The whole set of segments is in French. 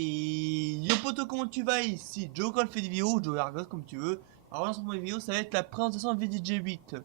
Et yo poto, comment tu vas? Ici Joe Call fait des vidéos, Joe Argos comme tu veux. Alors là sur mon vidéo ça va être la présentation de VDJ8.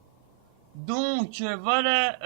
Donc voilà,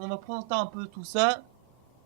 on va présenter un peu tout ça.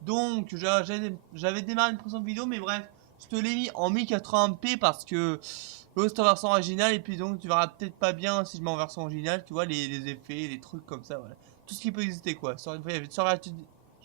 Donc j'avais démarré une précédente vidéo, mais bref, je te l'ai mis en 1080p parce que c'est en version originale. Et puis donc tu verras peut-être pas bien si je mets en version originale, tu vois, les effets, les trucs comme ça, voilà. Tout ce qui peut exister quoi, j'ai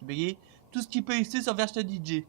bégayé. Tout ce qui peut exister sur Versta DJ.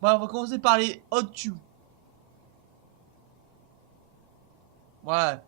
Bon, on va commencer par les Hot Q. Voilà.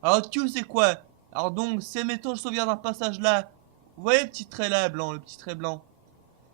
Alors, Hot Q, c'est quoi? Alors, donc, si mettons je sauvegarde un passage là, vous voyez le petit trait là, blanc, le petit trait blanc.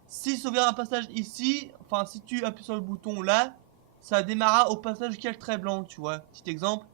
Si je sauvegarde un passage ici, enfin, si tu appuies sur le bouton là, ça démarrera au passage qui a le trait blanc, tu vois. Petit exemple.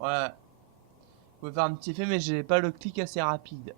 Voilà. Vous pouvez faire un petit effet, mais j'ai pas le clic assez rapide.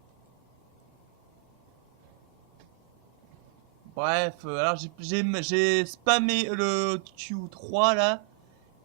Bref, alors j'ai spammé le Q3 là.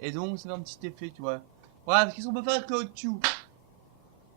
Et donc, ça fait un petit effet, tu vois. Bref, qu'est-ce qu'on peut faire avec le Hot Q? On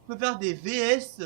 peut faire des VS,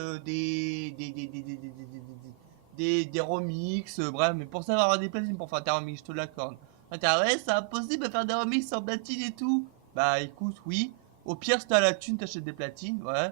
des remixes, bref, mais pour ça, il va y avoir des platines pour faire des remixes, je te l'accorde. Ah, ouais, c'est impossible de faire des remixes sans platine et tout. Bah écoute, oui. Au pire, si t'as la thune, t'achètes des platines, ouais.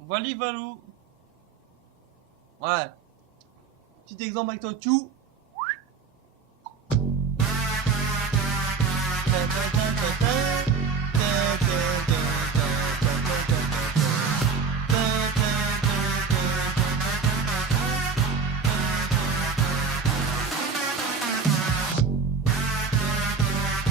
Voilà, valou. Ouais. Petit exemple avec ton Q.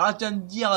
Alors tu vas me dire,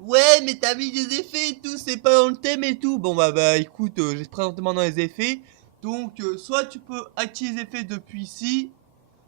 ouais, mais t'as mis des effets et tout, c'est pas dans le thème et tout. Bon bah écoute, je vais te présenter maintenant les effets. Donc soit tu peux activer les effets depuis ici,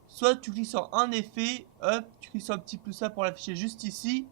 soit tu cliques sur un effet, hop, tu cliques sur un petit plus là pour l'afficher juste ici.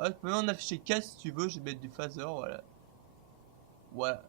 Hop, tu peux même en afficher 4 si tu veux, je vais mettre du phaser, voilà. Voilà,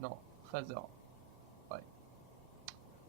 non, phaser, ouais.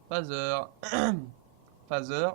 Phaser, phaser.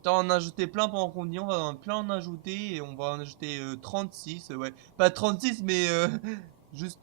T'en en ajouter plein pendant qu'on dit, on va en plein en ajouter et on va en ajouter 36, ouais. Pas 36 mais juste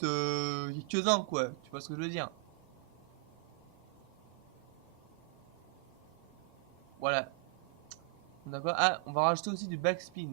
quelques-uns quoi, tu vois ce que je veux dire. Voilà. D'accord. Ah, on va rajouter aussi du backspin.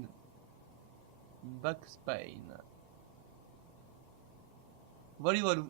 Backspin. Voilà, voilà.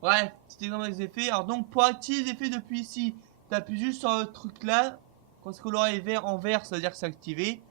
Bref, petit exemple des effets. Alors donc pour activer les effets depuis ici, t'appuies juste sur le truc là. Quand ce coloré est vert en vert, ça veut dire que c'est activé.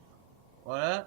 Voilà.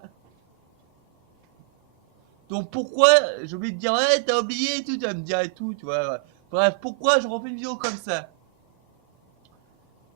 Donc pourquoi, j'ai oublié de dire, ouais, t'as oublié et tout, tu vas me dire et tout, tu vois. Ouais. Bref, pourquoi je refais une vidéo comme ça?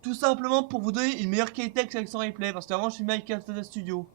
Tout simplement pour vous donner une meilleure qualité avec Action Replay, parce qu'avant je suis avec Camtasia Studio.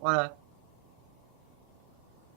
Voilà.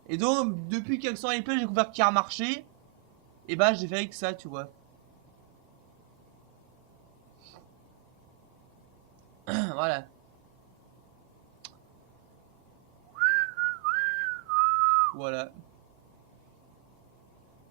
Et donc, depuis qu'Action Replay, j'ai découvert qu'il a marché, et bah j'ai fait avec ça, tu vois. Voilà. Voilà.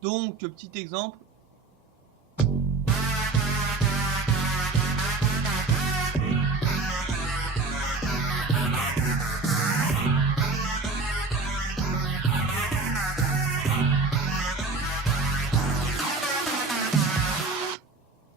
Donc, petit exemple.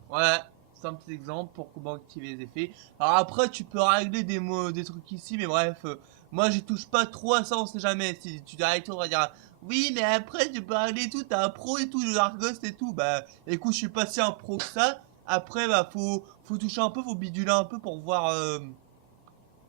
Voilà, c'est un petit exemple pour comment activer les effets. Alors après, tu peux régler des trucs ici, mais bref, moi j'y touche pas trop à ça, on sait jamais. Si tu dis on va dire, oui, mais après tu peux régler tout, t'as un pro et tout, de l'Argos et tout. Bah écoute, je suis pas si un pro que ça. Après, bah faut toucher un peu, faut biduler un peu pour voir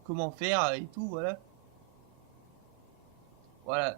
comment faire et tout, voilà. Voilà,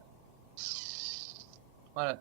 voilà.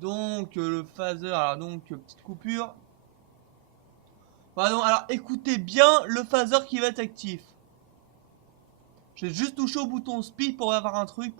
Donc le phaser, alors donc petite coupure. Pardon, alors écoutez bien le phaser qui va être actif. J'ai juste touché au bouton speed pour avoir un truc,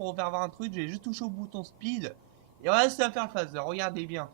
j'ai juste touché au bouton speed. Et voilà, ça va faire le phaser, regardez bien.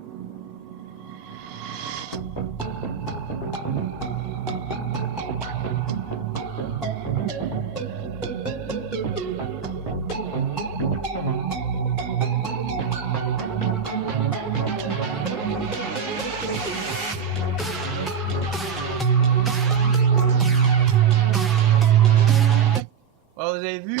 Voilà, vous avez vu.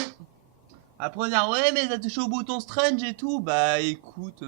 Après on dire ouais mais t'as touché au bouton strange et tout. Bah écoute,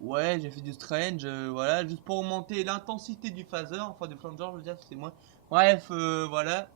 ouais j'ai fait du strange, voilà, juste pour augmenter l'intensité du phaser, enfin du flanger je veux dire, c'est moi. Bref, voilà.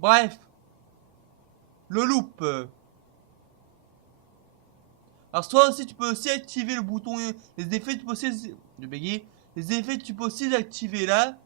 Bref, le loop. Alors toi aussi tu peux aussi activer le bouton, les effets tu peux aussi, de bégayer, les effets tu peux aussi les activer là.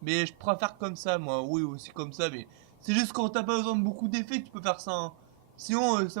Mais je préfère comme ça moi, oui aussi comme ça, mais c'est juste quand t'as pas besoin de beaucoup d'effets que tu peux faire ça. Hein. Sinon, si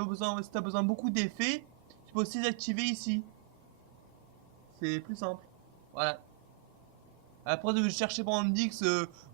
t'as besoin de beaucoup d'effets, tu peux aussi les activer ici. C'est plus simple. Voilà. Après de chercher pendant le mix,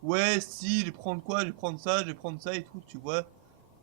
ouais si, je vais prendre quoi, je vais prendre ça, je vais prendre ça et tout, tu vois.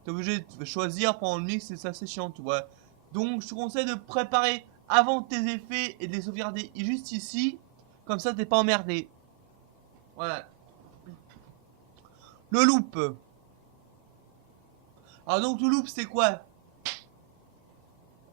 T'es obligé de choisir pendant le mix et ça c'est chiant, tu vois. Donc je te conseille de préparer avant tes effets et de les sauvegarder juste ici. Comme ça t'es pas emmerdé. Voilà. Le loop. Alors donc le loop c'est quoi?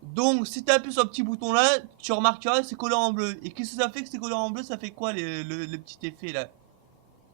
Donc si tu appuies sur le petit bouton là, tu remarqueras c'est coloré en bleu. Et qu'est-ce que ça fait que c'est coloré en bleu? Ça fait quoi le petit effet là?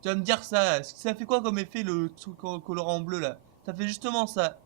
Tu vas me dire ça. Ça fait quoi comme effet le truc coloré en bleu là? Ça fait justement ça.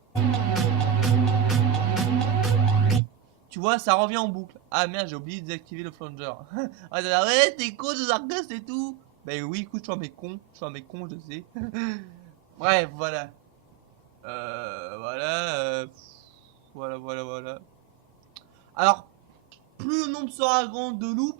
Tu vois, ça revient en boucle. Ah merde, j'ai oublié de désactiver le flanger. Ah ouais, t'es con, de Zargos et tout. Bah oui, écoute, je suis un mec con. Je suis un mec con, je sais. Bref, voilà. Voilà. Voilà. Alors, plus le nombre sera grand de loops,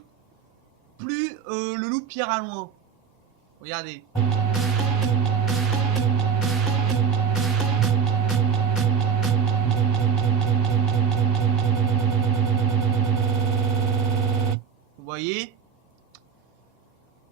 plus le loop ira loin. Regardez. Vous voyez?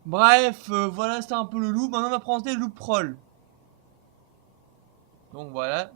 Bref, voilà, c'est un peu le loop. Maintenant, on va présenter le loop roll. Donc voilà.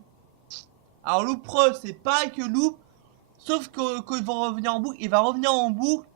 Alors, loop roll, c'est pareil que loop, sauf que quand il va revenir en boucle, il va revenir en boucle,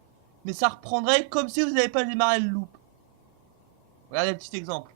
mais ça reprendrait comme si vous n'avez pas démarré le loop. Regardez un petit exemple.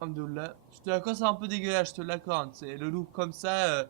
Alhamdoulilah. Je te l'accorde, c'est un peu dégueulasse, je te l'accorde. C'est le loop comme ça.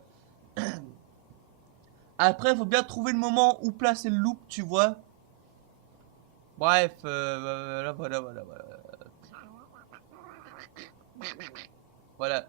Après, il faut bien trouver le moment où placer le loop, tu vois. Bref, voilà. Voilà.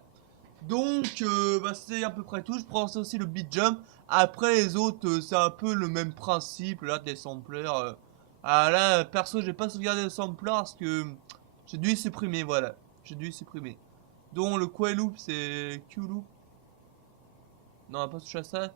Donc, bah, c'est à peu près tout. Je prends aussi le beat jump. Après, les autres, c'est un peu le même principe, là, des samplers. Ah là, perso, j'ai pas sauvegardé le sampler parce que j'ai dû y supprimer, voilà. J'ai dû y supprimer. Donc, le Quay loop, c'est Q loop. Non, on va pas toucher à ça.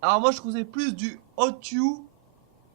Alors, moi, je conseille plus du hot Q,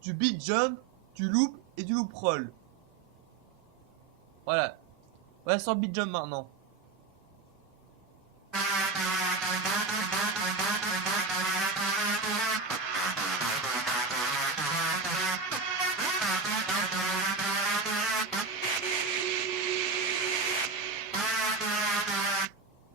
du beat jump, du loop et du loop roll. Voilà. Ouais, sans beat jump maintenant.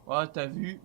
Ouais, t'as vu.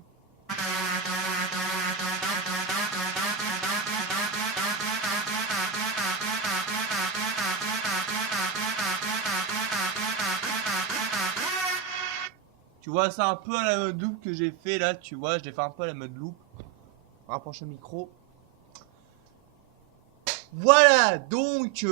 Tu vois, c'est un peu à la mode loop que j'ai fait là, tu vois, je l'ai fait un peu à la mode loop. Rapproche le micro. Voilà, donc,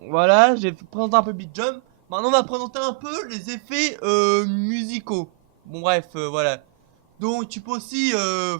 voilà, j'ai présenté un peu Beat Jump. Maintenant, on va présenter un peu les effets musicaux. Bon, bref, voilà. Donc, tu peux aussi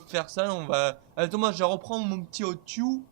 faire ça. On va. Attends, moi, je vais reprendre mon petit audio.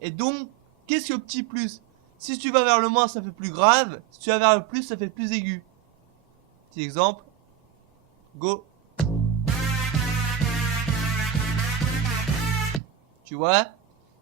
Et donc, qu'est-ce que le petit plus? Si tu vas vers le moins, ça fait plus grave. Si tu vas vers le plus, ça fait plus aigu. Petit exemple. Go. Tu vois?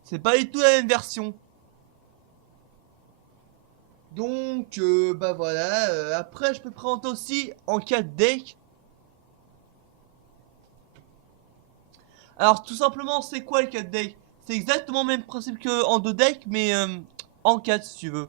C'est pas du tout la même version. Donc, bah voilà. Après, je peux présenter aussi en 4 decks. Alors, tout simplement, c'est quoi le 4 deck? C'est exactement le même principe qu'en 2 decks, mais en 4 si tu veux.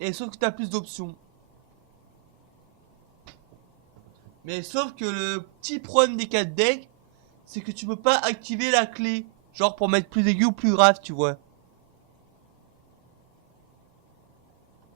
Et sauf que tu as plus d'options. Mais sauf que le petit problème des 4 decks, c'est que tu peux pas activer la clé. Genre pour mettre plus aigu ou plus grave, tu vois.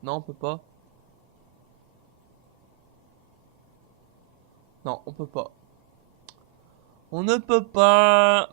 Non, on peut pas. Non, on peut pas. On ne peut pas.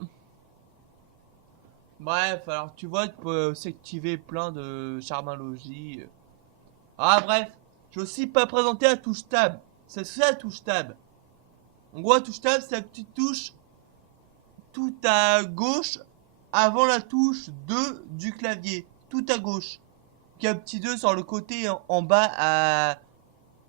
Bref, alors tu vois, tu peux aussi activer plein de charmologie. Ah bref, je vais aussi pas présenter la touche tab. C'est ça la touche tab. En gros, la touche tab, c'est la petite touche tout à gauche avant la touche 2 du clavier. Tout à gauche. Qui a un petit 2 sur le côté en bas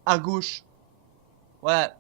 à gauche. Voilà.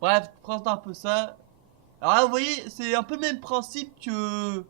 Bref, présente un peu ça. Alors là, vous voyez, c'est un peu le même principe que...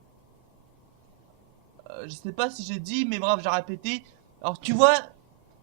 je sais pas si j'ai dit, mais bref, j'ai répété. Alors tu vois,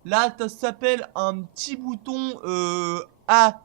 là, ça s'appelle un petit bouton A.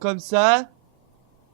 Comme ça.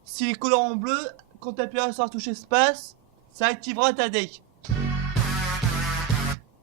S'il est coloré en bleu, quand tu appuieras sur la touche espace, ça activera ta deck.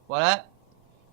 Voilà.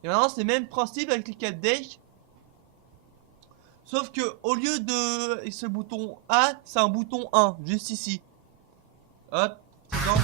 Et maintenant, c'est le même principe avec les 4 decks. Sauf que au lieu de ce bouton A, c'est un bouton 1, juste ici. Hop, exemple.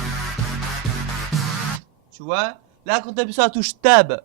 Tu vois? Là, quand tu appuies sur la touche Tab.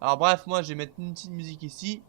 Alors bref, moi, je vais mettre une petite musique ici.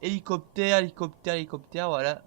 Hélicoptère, hélicoptère, hélicoptère, voilà.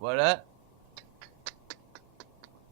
Voilà.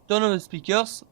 Turn on the speakers.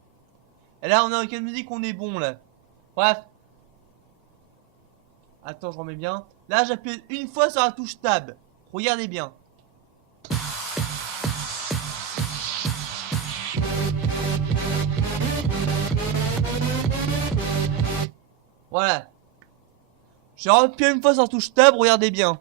Et là, on a quelle musique, on est bon, là. Bref. Attends, je remets bien. Là, j'appuie une fois sur la touche Tab. Regardez bien. Voilà. J'ai appuyé une fois sur la touche Tab, regardez bien.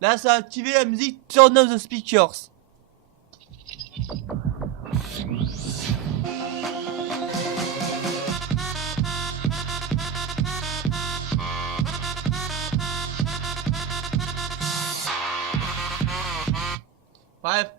Là, ça a activé la musique Turn on the speakers. Bref.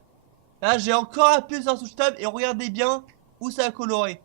Là, j'ai encore appuyé sur la touche Tab et regardez bien où ça a coloré.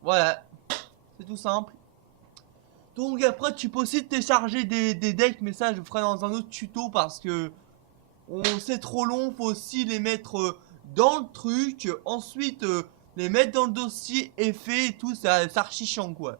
Voilà. C'est tout simple. Donc après, tu peux aussi télécharger des decks, mais ça, je ferai dans un autre tuto parce que c'est trop long. Faut aussi les mettre dans le truc. Ensuite, les mettre dans le dossier effet et tout. C'est archi chiant, quoi.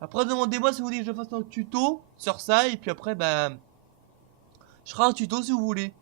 Après, demandez-moi si vous voulez que je fasse un tuto sur ça. Et puis après, bah, je ferai un tuto si vous voulez.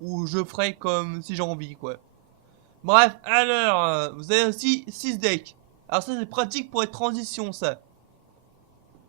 Ou je ferai comme si j'ai envie, quoi. Bref, alors, vous avez aussi 6 decks. Alors ça, c'est pratique pour les transitions, ça.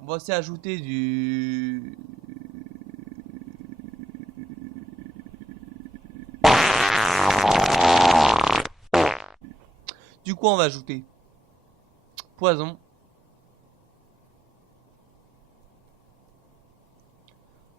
On va aussi ajouter du... Du coup, on va ajouter poison.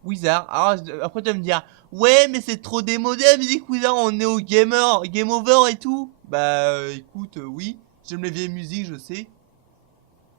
Wizard. Alors, après, tu vas me dire, ouais, mais c'est trop démodé la musique Wizard, on est au gamer, game over et tout. Bah, écoute, oui, j'aime les vieilles musiques, je sais.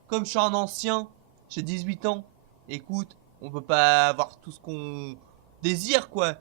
Comme je suis un ancien, j'ai 18 ans, écoute, on peut pas avoir tout ce qu'on désire, quoi.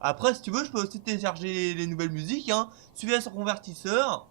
Après, si tu veux, je peux aussi télécharger les nouvelles musiques, hein. Suivez sur convertisseur,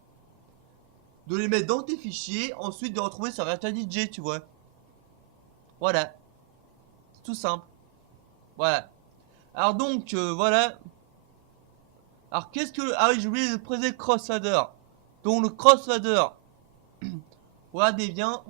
de les mettre dans tes fichiers, ensuite de retrouver sur Virtual DJ, tu vois. Voilà. C'est tout simple. Voilà. Alors donc, voilà. Alors qu'est-ce que... Ah oui, j'ai oublié de présenter le crossfader. Donc le crossfader. Regardez bien.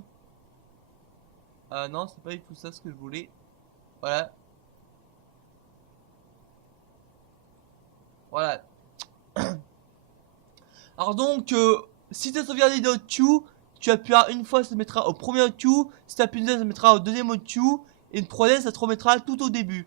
Non, c'est pas du tout ça ce que je voulais. Voilà. Voilà. Alors donc, si tu as sauvegardé d'O2, tu appuieras une fois, ça te mettra au premier O2. Si tu appuies une fois, ça te mettra au deuxième O2. Et une troisième, ça te remettra tout au début.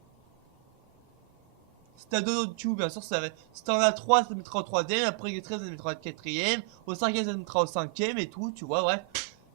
Si t'as deux autres tubes, bien sûr, ça va. Si t'en as trois, ça te mettra au troisième. Après, les 13, ça te mettra au quatrième. Au cinquième, ça te mettra au cinquième et tout, tu vois, bref.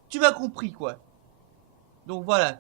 Tu m'as compris, quoi. Donc voilà.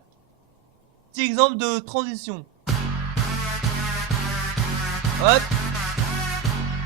Petit exemple de transition. Hop.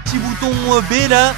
Petit bouton B là.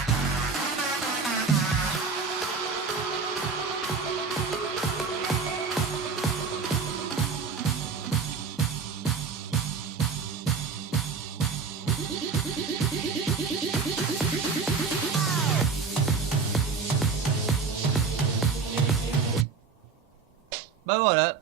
Bah voilà.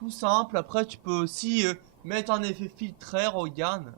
Tout simple. Après, tu peux aussi mettre un effet filtré, regarde.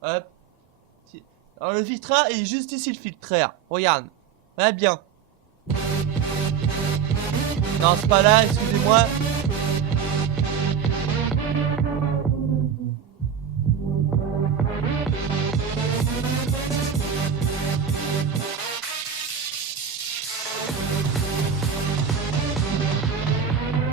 Hop. Alors le filtreur est juste ici, le filtreur. Regarde. Ah bien. Non, c'est pas là, excusez-moi.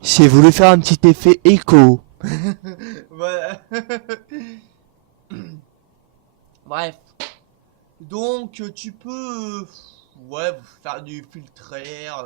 J'ai voulu faire un petit effet écho. Voilà. Bref. Donc tu peux ouais faire du filtraire,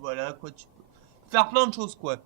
voilà quoi, tu peux faire plein de choses quoi.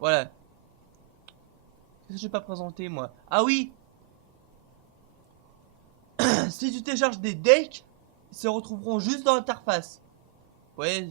Voilà. Qu'est-ce que j'ai pas présenté moi? Ah oui. Si tu télécharges des decks, ils se retrouveront juste dans l'interface. Ouais,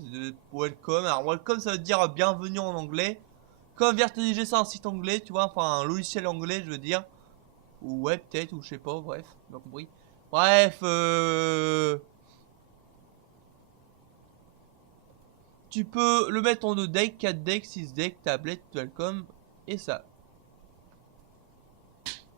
welcome. Alors welcome ça veut dire bienvenue en anglais. Comme VirtualDJ c'est un site anglais, tu vois, enfin un logiciel anglais je veux dire. Ou ouais peut-être, ou je sais pas, bref, pas compris. Bref, tu peux le mettre en 2 decks, 4 decks, 6 decks, tablette, welcome, et ça.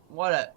Voilà.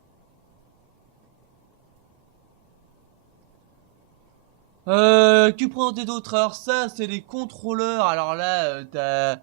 Que présenter d'autres? Alors ça, c'est les contrôleurs. Alors là, t'as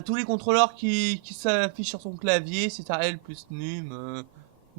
tous les contrôleurs qui s'affichent sur ton clavier. C'est ta L plus num,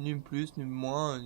num plus, num moins,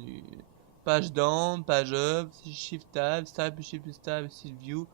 page down, page up, shift tab, style plus shift plus tab, style view,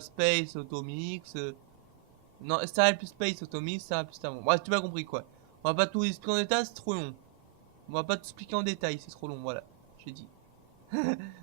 space, automix, non, style plus space, automix, style plus tab. Bref, tu m'as compris quoi. On va pas tout expliquer en détail, c'est trop long. On va pas tout expliquer en détail, c'est trop long, voilà. J'ai dit.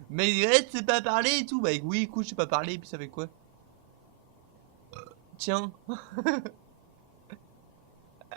Mais tu sais pas parler et tout. Bah oui, écoute, je sais pas parler, et puis ça fait quoi? Tiens.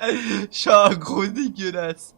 Je suis un gros dégueulasse.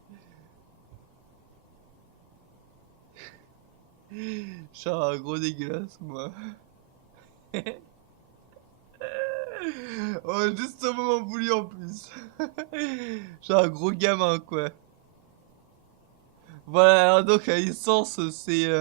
Je suis un gros dégueulasse, moi. Oh, juste au moment voulu en plus. Je suis un gros gamin, quoi. Voilà, alors donc la licence, c'est...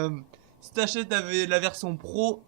si t'achètes la version pro...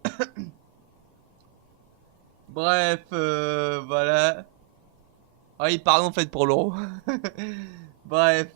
Bref, voilà. Ah oui, pardon, en fait, pour l'euro. Bref,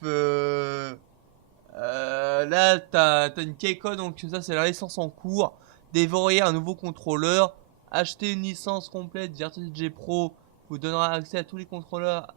là, t'as une Keiko, donc ça, c'est la licence en cours. Dévorer un nouveau contrôleur. Acheter une licence complète VirtualDJ Pro vous donnera accès à tous les contrôleurs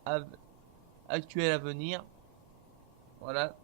actuels à venir. Voilà.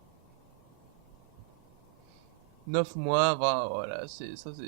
9 mois, voilà, c'est ça, je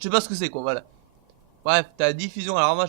sais pas ce que c'est quoi, voilà. Bref, t'as diffusion. Alors moi,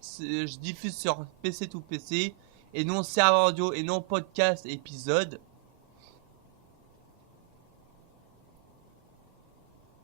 je diffuse sur PC to PC et non serveur audio et non podcast épisode.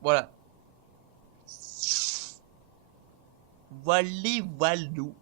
Voilà. Voilou.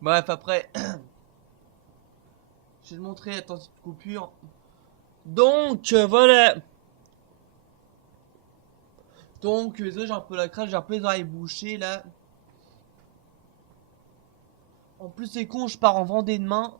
Bref, après, je vais te montrer, attends, cette coupure. Donc, voilà. Donc, désolé, j'ai un peu la crâne, j'ai un peu les oreilles bouchées là. En plus, c'est con, je pars en Vendée demain.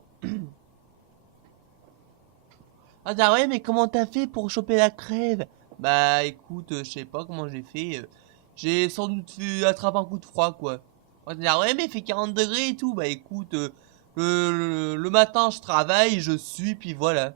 Ah, bah ouais, mais comment t'as fait pour choper la crève? Bah, écoute, je sais pas comment j'ai fait. J'ai sans doute attrapé un coup de froid, quoi. On va dire, ouais, mais il fait 40 degrés et tout. Bah, écoute, le matin, je travaille, je suis, puis voilà.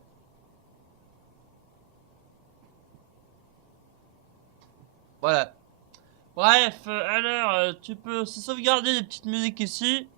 Voilà. Bref, alors, tu peux sauvegarder des petites musiques ici.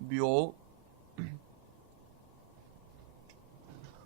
Bureau.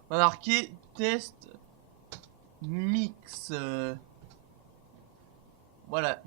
On va marquer test mix. Voilà.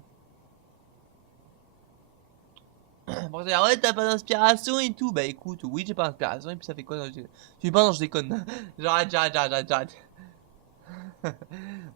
Bon, ouais, t'as pas d'inspiration et tout. Bah écoute, oui, j'ai pas d'inspiration. Et puis ça fait quoi? Tu dis pas, non, je déconne. J'arrête.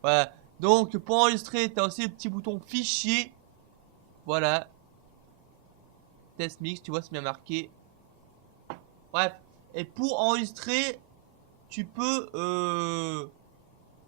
Voilà. Donc, pour enregistrer, t'as aussi le petit bouton fichier. Voilà. Test mix, tu vois, c'est bien marqué. Bref. Et pour enregistrer, tu peux.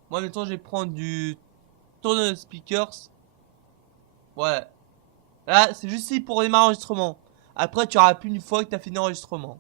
Moi, maintenant, je vais prendre du tourne speakers. Voilà. Là, c'est juste ici pour démarrer l'enregistrement. Après, tu auras plus une fois que tu as fini l'enregistrement.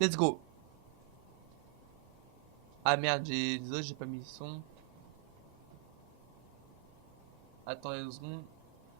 Let's go. Ah merde, désolé, j'ai pas mis le son. Attends une seconde.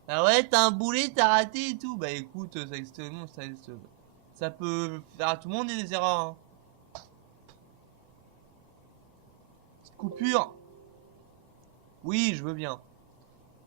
Ah ouais, t'as un boulet, t'as raté et tout. Bah écoute, ça existe, non, ça existe. Ça peut faire à tout le monde des erreurs. Hein. Petite coupure. Oui, je veux bien.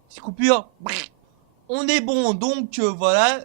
Petite coupure. On est bon, donc voilà.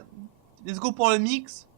Let's go pour le mix.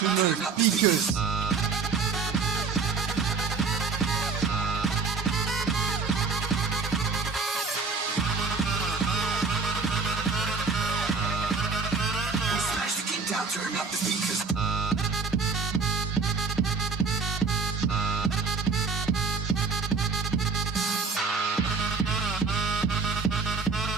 To the speakers. Turn up the speakers.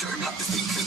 Turn up the speakers.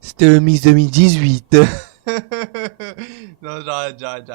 C'était le mix 2018. Non, j'arrête.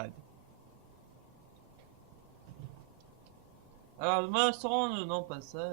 Alors, on va se rendre. Non, pas ça.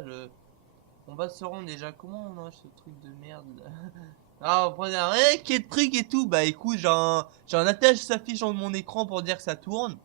On va se rendre déjà. Comment on mange ce truc de merde là? Ah, on prenait un quel truc et tout. Bah écoute, j'ai un attache qui s'affiche sur mon écran pour dire que ça tourne.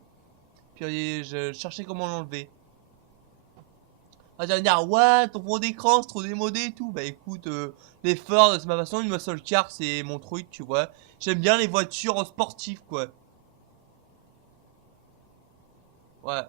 Puis je cherchais comment l'enlever. Ah, tu vas me dire, ouais, ton fond d'écran c'est trop démodé et tout. Bah écoute, les Ford, c'est ma façon, une muscle car, c'est mon truc, tu vois. J'aime bien les voitures sportives, quoi. Ouais.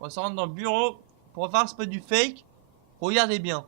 On va se rendre dans le bureau. Pour faire c'est pas du fake. Regardez bien.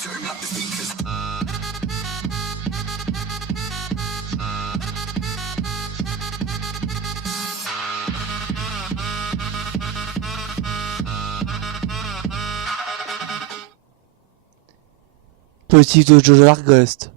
Turn up the speakers. Petit Jojo Arghost.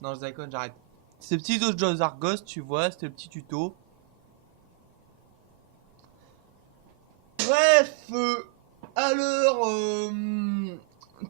Non, je déconne, j'arrête. C'est le petit Jojo Arghost, tu vois, c'était le petit tuto. Bref, Alors,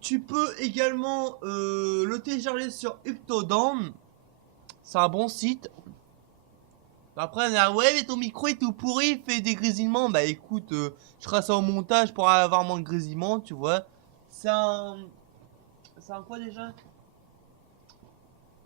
tu peux également le télécharger sur Uptodown. C'est un bon site. Après, on a ouais, mais ton micro est tout pourri, il fait des grésillements. Bah écoute, je ferai ça au montage pour avoir moins de grésillements, tu vois. C'est un. C'est un quoi déjà?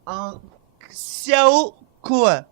Un Xiao Koa.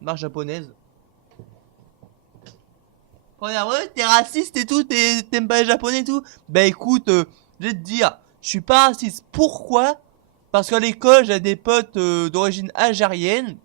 Marque japonaise. Regarde, ouais, t'es raciste et tout, t'aimes pas les japonais et tout. Bah écoute, je vais te dire, je suis pas raciste. Pourquoi? Parce qu'à l'école, j'ai des potes d'origine algérienne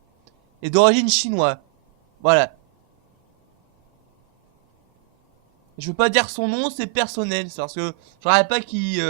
et d'origine chinoise. Voilà. Je veux pas dire son nom, c'est personnel. C'est parce que je voudrais pas qu'il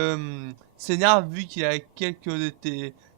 s'énerve vu qu'il a il y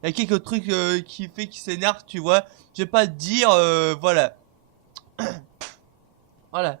a quelques trucs qui fait qu'il s'énerve, tu vois. Je vais pas te dire, voilà. Voilà.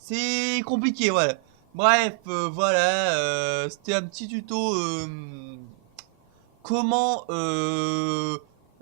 C'est compliqué, voilà. Bref, voilà, c'était un petit tuto comment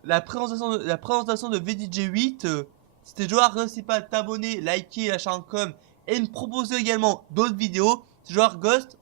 la présentation de VDJ8. C'était joueur, n'hésite pas à t'abonner, liker, lâcher un com et me proposer également d'autres vidéos. C'est joueur Ghost.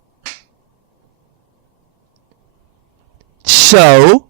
Ciao.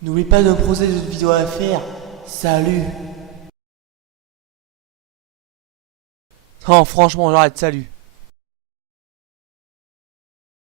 N'oublie pas de me proposer d'autres vidéos à faire. Salut. Oh franchement j'arrête, salut.